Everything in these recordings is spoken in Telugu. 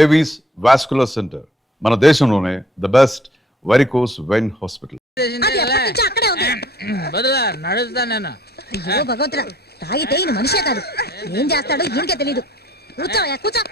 ఏవీస్ వాస్కులర్ సెంటర్, మన దేశంలోనే the best varicose vein hospital. నడుస్తా నేను. అయ్యో భగవంతుడా, తాగితే ఈయన మనిషే కాదు, ఏం చేస్తాడో ఈయనకే తెలీదు. కూర్చోవయ్యా, కూర్చో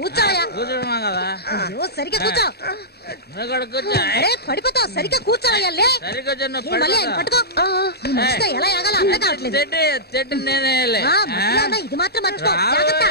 కూర్చోవయ్యా. కూర్చున్నాం కదా. అయ్యో సరిగ్గా కూర్చో. కూర్చో. పడిపోతావు, సరిగ్గా కూర్చోవయ్యా. సరిగ్గా మళ్ళీ ఆయన పట్టుకో. ఈ మనిషితో ఎలా ఎగాలో అర్థం కావట్లేదు. చెట్టు నేనే ఇది మాత్రం మర్చిపో, జాగ్రత్త.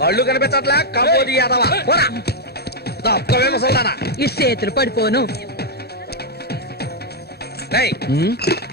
కళ్ళు కనిపించట్లా కబోది ఈ చేతులు పడిపోను.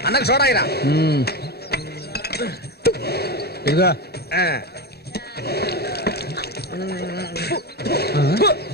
అన్నకు చూడాయిరా ఇదిగా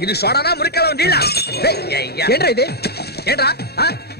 ఇది చూడనా మురికలా నీళ్ళ ఏంట్రా ఇది? ఏంట్రా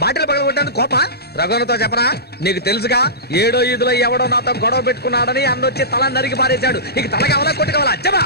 బాటిల్ పగల కొట్టేందుకు కోప? రఘునతో చెప్పరా, నీకు తెలుసుగా 7వ ఈదులో ఎవడో నాతో గొడవ పెట్టుకున్నాడని అన్నొచ్చి తల నరికి పారేశాడు. నీకు తల కావాలా కొట్టు కావాలా చెప్పా?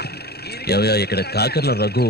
ఇక్కడ కాకర్ల రఘు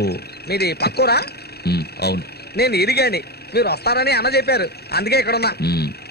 మీది పక్కూరా? అవును, నేను ఇరిగాని, మీరు వస్తారని అన్న చెప్పారు, అందుకే ఇక్కడ ఉన్నా.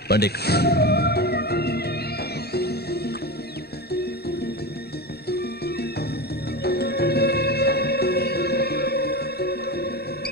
బండి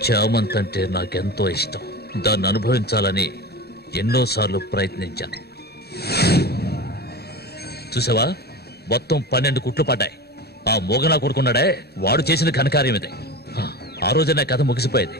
చామంత్ అంటే నాకెంతో ఇష్టం. దాన్ని అనుభవించాలని ఎన్నోసార్లు ప్రయత్నించాను. చూసావా, మొత్తం 12 కుట్లు పడ్డాయి. ఆ మోగనా కొడుకున్నాడే, వాడు చేసిన ఘనకార్యం ఇదే. ఆ రోజునే కథ ముగిసిపోయేది.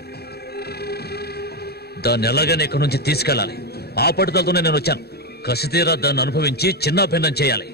దాన్ని ఎలాగైనా ఇక్కడి నుంచి తీసుకెళ్ళాలి. ఆ పట్టుదలతోనే నేను వచ్చాను. కసితీరా దాన్ని అనుభవించి చిన్న భిన్నం చేయాలి.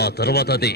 ఆ తర్వాత అది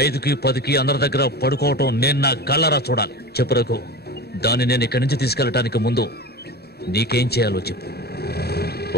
5కి 10కి అందరి దగ్గర పడుకోవటం నేను నా కళ్ళరా చూడాలి. చెప్పు రఘు, దాన్ని నేను ఇక్కడి నుంచి తీసుకెళ్ళటానికి ముందు నీకేం చేయాలో చెప్పు.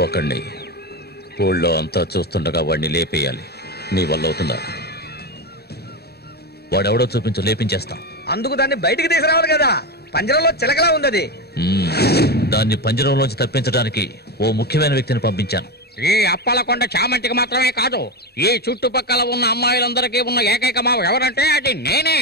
ఒకడిని ఊళ్ళో అంతా చూస్తుండగా వాడిని లేపేయాలి. నీ వల్ల అవుతుందా? వాడెవడో చూపించు, లేపించేస్తాం. అందుకు దాన్ని బయటికి తీసుకురావాలి కదా, పంజరంలో చిలకలా ఉంది. దాన్ని పంజరంలోంచి తప్పించడానికి ఓ ముఖ్యమైన వ్యక్తిని పంపించాను. ఈ అప్పలకొండ చామంతికి మాత్రమే కాదు, ఈ చుట్టుపక్కల ఉన్న అమ్మాయిలందరికీ ఉన్న ఏకైక మావ ఎవరంటే అది నేనే.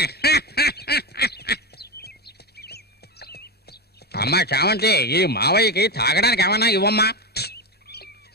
అమ్మా చామంతి, ఈ మావయ్యకి తాగడానికి ఏమన్నా ఇవ్వమ్మా.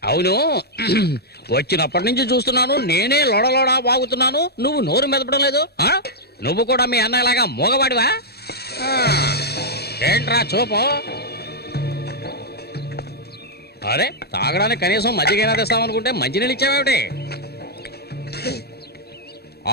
అవును, వచ్చినప్పటి నుంచి చూస్తున్నాను, నేనే లొడలోడా వాగుతున్నాను, నువ్వు నోరు మెదపడం లేదు. నువ్వు కూడా మీ అన్నలాగా మూగవాడివా? ఏంట్రా చూపు? అరే, తాగడానికి కనీసం మజ్జిగైనా తెస్తామనుకుంటే మంచినీళ్ళు ఇచ్చావేమిటి?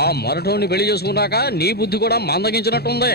ఆ మొరటోని పెళ్లి చేసుకున్నాక నీ బుద్ధి కూడా మందగించినట్టుంది.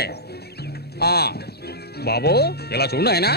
బాబు, ఇలా చూడు ఆయన,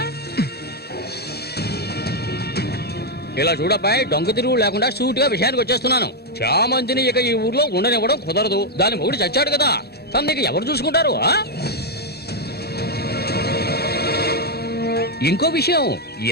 ఇలా చూడబ్బాయి, డొంక తిరుగు లేకుండా సూటిగా విషయానికి వచ్చేస్తున్నాను. చామంతిని ఇక ఈ ఊర్లో ఉండనివ్వడం కుదరదు. దాని మొగుడు చచ్చాడు కదా, తను నీకు ఎవరు చూసుకుంటారు? ఇంకో విషయం,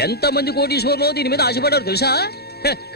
ఎంతమంది కోటీశ్వర్లో దీని మీద ఆశపడ్డారు తెలుసా?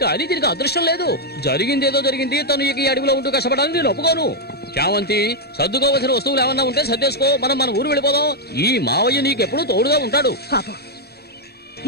కానీ దీనికి అదృష్టం లేదు. జరిగిందేదో జరిగింది, తను ఇక ఈ అడవిలో ఉంటూ కష్టపడాలని నేను ఒప్పుకోను. చామంతి, సర్దుకోవలసిన వస్తువులు ఏమన్నా ఉంటే సర్దేసుకో, మనం మన ఊరు వెళ్ళిపోదాం. ఈ మావయ్య నీకెప్పుడు తోడుగా ఉంటాడు. పాపం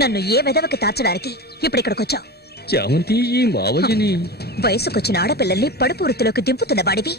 నన్ను ఏ విధవకి తార్చడానికి ఇప్పుడు ఇక్కడికి వచ్చావు. చామంతి, ఈ మావయ్యని వయసుకొచ్చిన ఆడపిల్లల్ని పడుపు వృత్తిలోకి దింపుతున్న వాడివి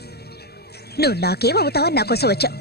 నువ్వు నాకేమవుతావని నా కోసం వచ్చావు.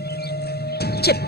చెప్పు,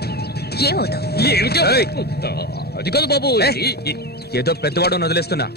ఏమవుతావు? ఏమిటి? అది కాదు బాబు. ఏదో పెద్దవాడు వదిలేస్తున్నా.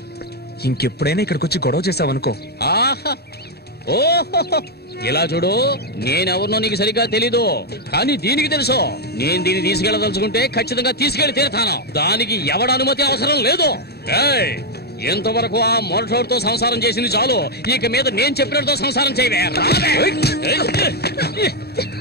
ఇంకెప్పుడైనా ఇక్కడికి వచ్చి గొడవ చేసావనుకో. ఆహా, ఓహో, ఇలా చూడు, నేనెవరినో నీకు సరిగ్గా తెలీదు, కానీ దీనికి తెలుసు. నేను దీన్ని తీసుకెళ్ళదలుచుకుంటే ఖచ్చితంగా తీసుకెళ్లి తీరుతాను. దానికి ఎవడ అనుమతి అవసరం లేదు. ఏయ్, ఎంతవరకు ఆ మొరటోడితో సంసారం చేసింది చాలు. ఇక మీద నేను చెప్పినట్టు సంసారం చేయవే.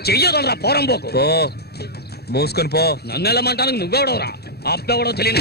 చెయ్యదలరా పోరంబోకు. పో, మూసుకొని పో. నన్ను వెళ్ళమంటానికి నువ్వెవడవరా? అబ్బెవడో తెలియదు.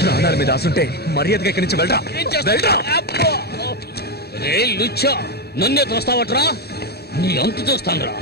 ప్రాణాల మీద ఆసుంటే మర్యాదగా ఇక్కడి నుంచి వెళ్ళరా. రే లుచ్చా, నన్నే చూస్తావట్రా? నీ అంతు చూస్తానురా.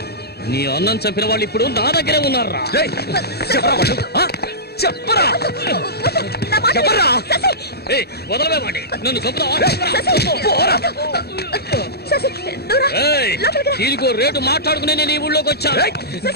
నీ అన్నం చంపిన వాళ్ళు ఇప్పుడు నా దగ్గరే ఉన్నారా? చెప్పరా చెప్పరా. వదలవేమండి, నన్ను చంపుతావా? దీనికో రేటు మాట్లాడుకునే నేను ఈ ఊళ్ళోకి వచ్చాను.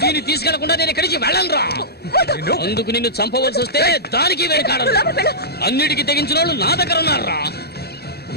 దీన్ని తీసుకెళ్లకుండా నేను ఇక్కడికి వెళ్ళనురా. అందుకు నిన్ను చంపవలసి వస్తే దానికి వెనకాడరు. అన్నిటికీ తెగించిన వాళ్ళు నా దగ్గర ఉన్నారా?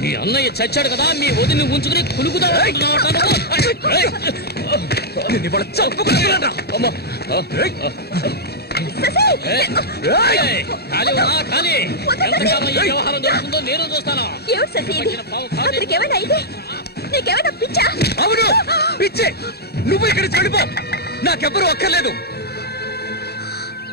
మీ అన్నయ్య చచ్చాడు కదా, మీ వదిని ఉంచుకుని కులుకుదా? వ్యవహారం జరుగుతుందో నేను చూస్తాను. అవును, పిచ్చే. నువ్వు ఇక్కడ చడిపో, నాకెవ్వరూ అక్కర్లేదు.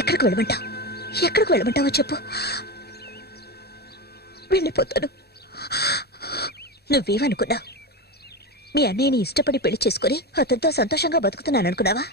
ఎక్కడికి వెళ్ళమంటావు? ఎక్కడికి వెళ్ళమంటావో చెప్పు, వెళ్ళిపోతాను. నువ్వేమనుకున్నా? మీ అన్నయ్యని ఇష్టపడి పెళ్లి చేసుకుని అతనితో సంతోషంగా బతుకుతున్నాను అనుకున్నావా?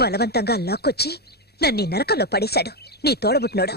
బలవంతంగా లాక్కొచ్చి నన్ను నరకంలో పడేశాడు నీ తోడబుట్టినోడు.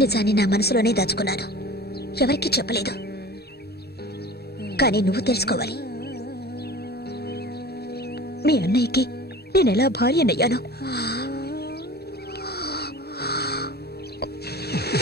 నిజాన్ని నా మనసులోనే దాచుకున్నాను, ఎవరికీ చెప్పలేదు. కానీ నువ్వు తెలుసుకోవాలి, మీ అన్నయ్యకి నేనెలా భార్యనయ్యాను.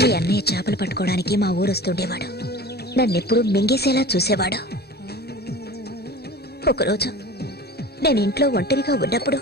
మీ అన్నయ్య చేపలు పట్టుకోవడానికి మా ఊరొస్తుండేవాడు. నన్నెప్పుడు మింగేసేలా చూసేవాడు. ఒకరోజు నేను ఇంట్లో ఒంటరిగా ఉన్నప్పుడు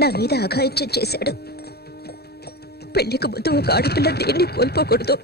నా మీద అఘాయిత్యం చేశాడు. పెళ్లికి ముందు ఒక ఆడపిల్ల దేన్ని కోల్పోకూడదు,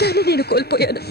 దాన్ని నేను కోల్పోయాను.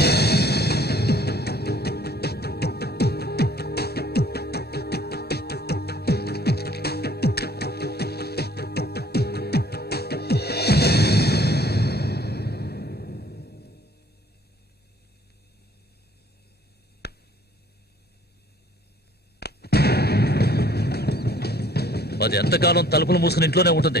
అది ఎంతకాలం తలుపులు మూసుకుని ఇంట్లోనే ఉంటుంది.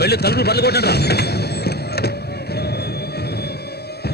వెళ్ళి తలుపులు బల్లగొట్టండి రా.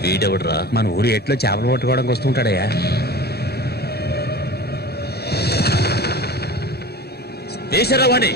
వీడెవడరా? మన ఊరు ఎట్లో చేపలు పట్టుకోవడానికి వస్తుంటాడయ్యా. వేసారా వాణి?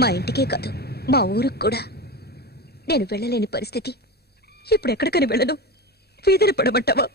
మా ఇంటికే కాదు, మా ఊరికి కూడా నేను వెళ్ళలేని పరిస్థితి. ఇప్పుడు ఎక్కడికని వెళ్ళను? వీధిన పడమంటావా?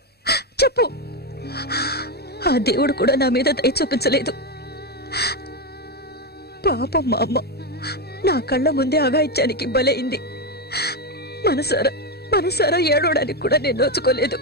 చెప్పు. ఆ దేవుడు కూడా నా మీద దయ చూపించలేదు. పాపం మా అమ్మ నా కళ్ళ ముందే అఘాయిత్యానికి బలైంది. మనసారా ఏడవడానికి కూడా నేను నోచుకోలేదు.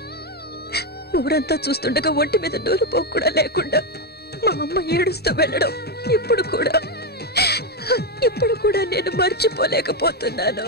ఊరంతా చూస్తుండగా ఒంటి మీద నూలుపో కూడా లేకుండా మా అమ్మ ఏడుస్తూ వెళ్ళడం ఇప్పుడు కూడా నేను మర్చిపోలేకపోతున్నాను.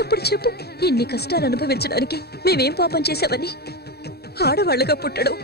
ఎప్పుడు చెప్పు, ఇన్ని కష్టాలు అనుభవించడానికి మేమేం పాపం చేశామని? ఆడవాళ్ళగా పుట్టడం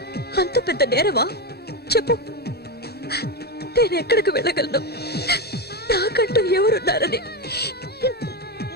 అంత పెద్ద నేరమా? చెప్పు, నేను ఎక్కడికి వెళ్ళగలను? నాకంటూ ఎవరున్నారని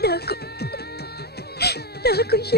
నాకు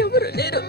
ఎవరు లేరు.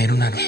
నేనున్నాను.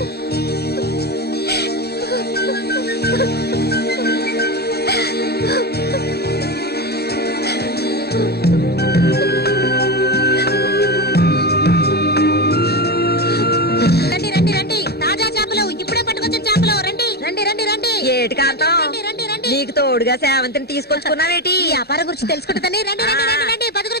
రండి రండి రండి తాజా చేపలు ఇప్పుడే పట్టుకొచ్చిన చేపలు రండి రండి రండి రండి ఏటి కాంతం రండి రండి రండి నీకు తోడుగా సేవంతిని తీసుకొచ్చుకున్నావేటి? ఈ వ్యాపారం గురించి తెలుసుకుంటుందని రండి రండి రండి రండి బతుకులు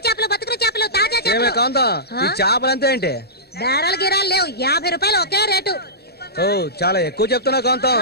చేపలు తాజా చేపలు కాంతం ఈ చేపలంతా ఏంటి? బేరాలు గిరాలు లేవు 50 రూపాయలు ఒకే రేటు. ఓ చాలా ఎక్కువ చెప్తున్నా కాంతం.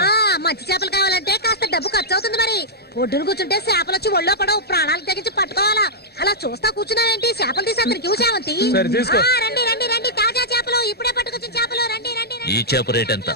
మంచి చేపలు కావాలంటే కాస్త డబ్బు ఖర్చు అవుతుంది మరి. ఒడ్డును కూర్చుంటే చేపలు వచ్చి ఒళ్ళో పడవు, ప్రాణాలు తెగించి పట్టుకోవాలా. అలా చూస్తా కూర్చున్నావేంటి? చేపలు తీసి అందరికి సేవంతి. సరే, తీసుకో. రండి రండి రండి తాజా చేపలు ఇప్పుడే పట్టుకొచ్చిన చేపలు రండి రండి ఈ చేప రేట్ ఎంత?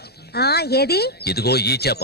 ఏది? ఇదిగో ఈ చేప.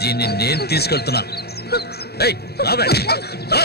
దీన్ని నేను తీసుకెళ్తున్నాను. ఏయ్, రావే. రా.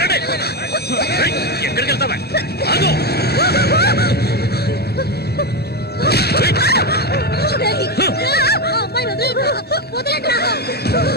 రండి. ఏయ్, ఎక్కడికి వెళ్తావా? ఆగు.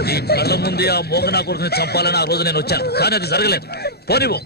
నీ కళ్ళ ముందే ఆ మోగనా కొడుకుని చంపాలని ఆ రోజు నేను వచ్చాను, కానీ అది జరగలేదు. పోనివ్వు.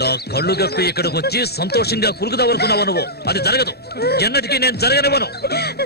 నా కళ్ళు గప్పి ఇక్కడికి వచ్చి సంతోషంగా కురుకుదావనుకున్నావు నువ్వు. అది జరగదు, ఎన్నటికీ నేను జరగనివ్వను.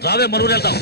రావే, మనూరు వెళ్తాం.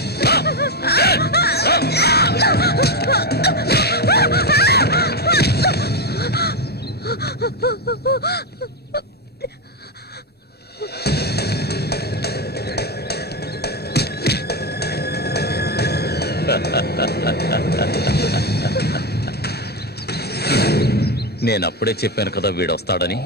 నేనప్పుడే చెప్పాను కదా వీడొస్తాడని.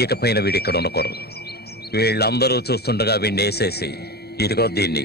ఇకపైన వీడిక్కడ ఉండకూడదు. వీళ్ళందరూ చూస్తుండగా వీడిని వేసేసి ఇదిగో దీన్ని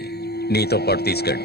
నీతో పాటు తీసుకెళ్ళు.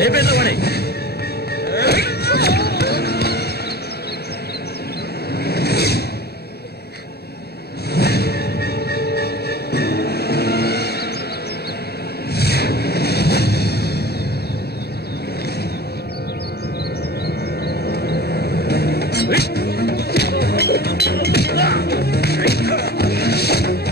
లేపేద్దామని.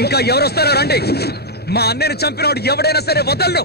ఇంకా ఎవరొస్తారో రండి. మా అన్నయ్యను చంపినోడు ఎవడైనా సరే వదలను.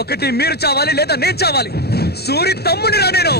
ఒకటి మీరు చావాలి, లేదా నేను చావాలి. సూరి తమ్ముని రా నేను.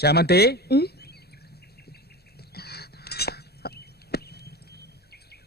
చామంతి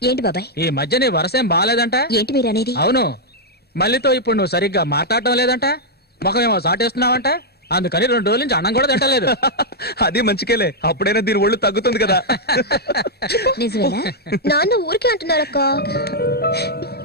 ఏంటి బాబాయ్? ఈ మధ్య నీ వరసేం బాగాలేదంట. ఏంటి మీరు అనేది? అవును, మళ్ళీతో ఇప్పుడు నువ్వు సరిగ్గా మాట్లాడటం లేదంట, ముఖమేమో సాటేస్తున్నావంట, అందుకని 2 రోజుల నుంచి అన్నం కూడా తింటలేదు. అది మంచికేలే, అప్పుడైనా దీని ఒళ్ళు తగ్గుతుంది కదా. నిజమేనా? నాన్న ఊరికే అంటున్నారక్క.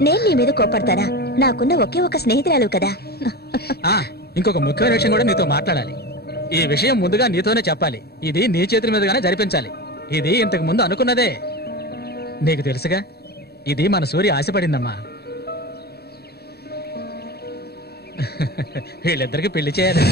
నేను నీ మీద కోపడతానా? నాకున్న ఒకే ఒక స్నేహితురాలు కదా. ఆ, ఇంకొక ముఖ్యమైన విషయం కూడా నీతో మాట్లాడాలి. ఈ విషయం ముందుగా నీతోనే చెప్పాలి. ఇది నీ చేతుల మీదుగానే జరిపించాలి. ఇది ఇంతకు ముందు అనుకున్నదే. నీకు తెలుసుగా, ఇది మన సూర్య ఆశపడిందమ్మా. వీళ్ళిద్దరికి పెళ్లి చేయాలి.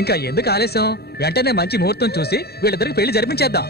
ఇంకా ఎందుకు ఆలస్యం? వెంటనే మంచి ముహూర్తం చూసి వీళ్ళిద్దరికి పెళ్లి జరిపించేద్దాం.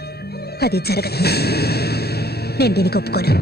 అది జరగదు. నేను దీనికి ఒప్పుకోను.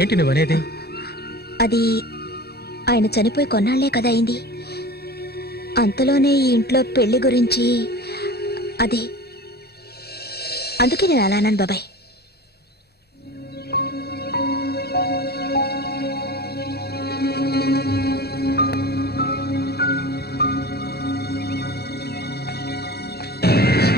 ఏంటి నువ్వనేది? అది ఆయన చనిపోయి కొన్నాళ్లే కదా అయింది. అంతలోనే ఈ ఇంట్లో పెళ్లి గురించి అదే, అందుకే నేను అలా అన్నాను బాబాయ్.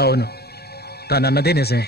అవును, తనన్నదే నిజమే.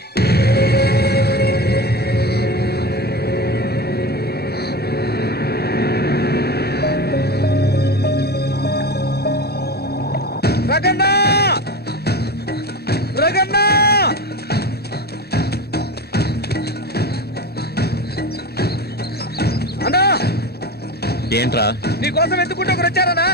ఏంట్రా? నీకోసం ఎందుకుంటే వచ్చారనా?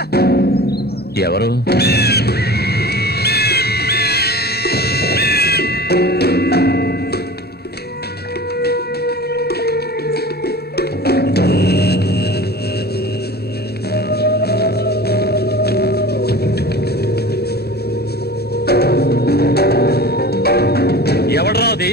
ఎవరు? ఎవడ్రా అది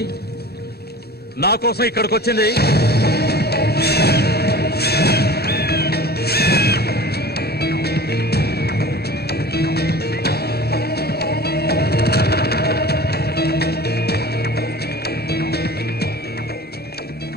నా కోసం ఇక్కడికి వచ్చింది?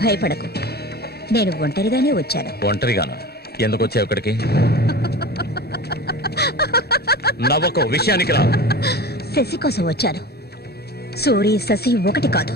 భయపడకు, నేను ఒంటరిగానే వచ్చాను. ఒంటరిగానా? ఎందుకు వచ్చావు ఇక్కడికి? నవ్వకు, విషయానికి రా. శశి కోసం వచ్చాను. సూరి శశి ఒకటి కాదు.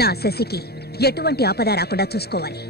నా శశికి ఎటువంటి ఆపద రాకుండా చూసుకోవాలి.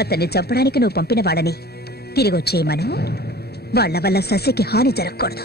అతన్ని చంపడానికి నువ్వు పంపిన వాడని తిరిగి వచ్చేయమను. వాళ్ల వల్ల శశికి హాని జరగకూడదు.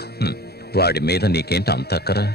వాడి మీద నీకేంటి అంత అక్కరా?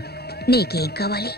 నీకేం కావాలి?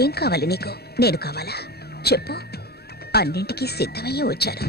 ఏం కావాలి నీకు? నేను కావాలా? చెప్పు. అన్నింటికీ సిద్ధమయ్యే వచ్చాను.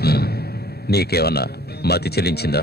నీకేమన్నా మతి చెల్లించిందా?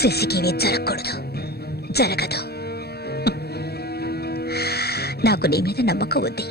శశికేమీ జరగకూడదు. జరగదు. నాకు నీ మీద నమ్మకం ఉంది.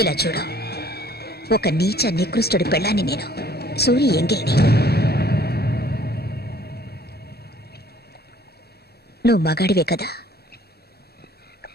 ఇలా చూడు, ఒక నీచ నికృష్టుడి పెళ్ళాన్ని నేను, సూరి ఎంగిలిని. నువ్వు మగాడివే కదా.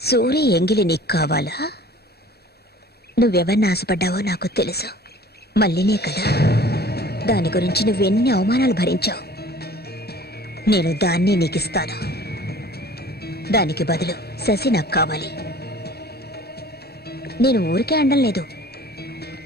సూరి ఎంగిలి నీకు కావాలా? నువ్వెవరిని ఆశపడ్డావో నాకు తెలుసు. మళ్ళీనే కదా. దాని గురించి నువ్వెన్ని అవమానాలు భరించావు. నేను దాన్ని నీకిస్తాను. దానికి బదులు శశి నాకు కావాలి. నేను ఊరికే అండం లేదు,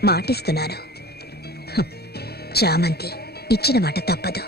మాటిస్తున్నాను. చామంతి ఇచ్చిన మాట తప్పదు.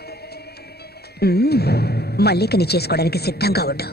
మల్లికని చేసుకోవడానికి సిద్ధంగా ఉండు.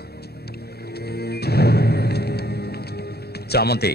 చామంతి,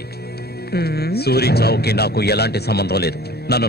సూరి చావుకి నాకు ఎలాంటి సంబంధం లేదు. నన్ను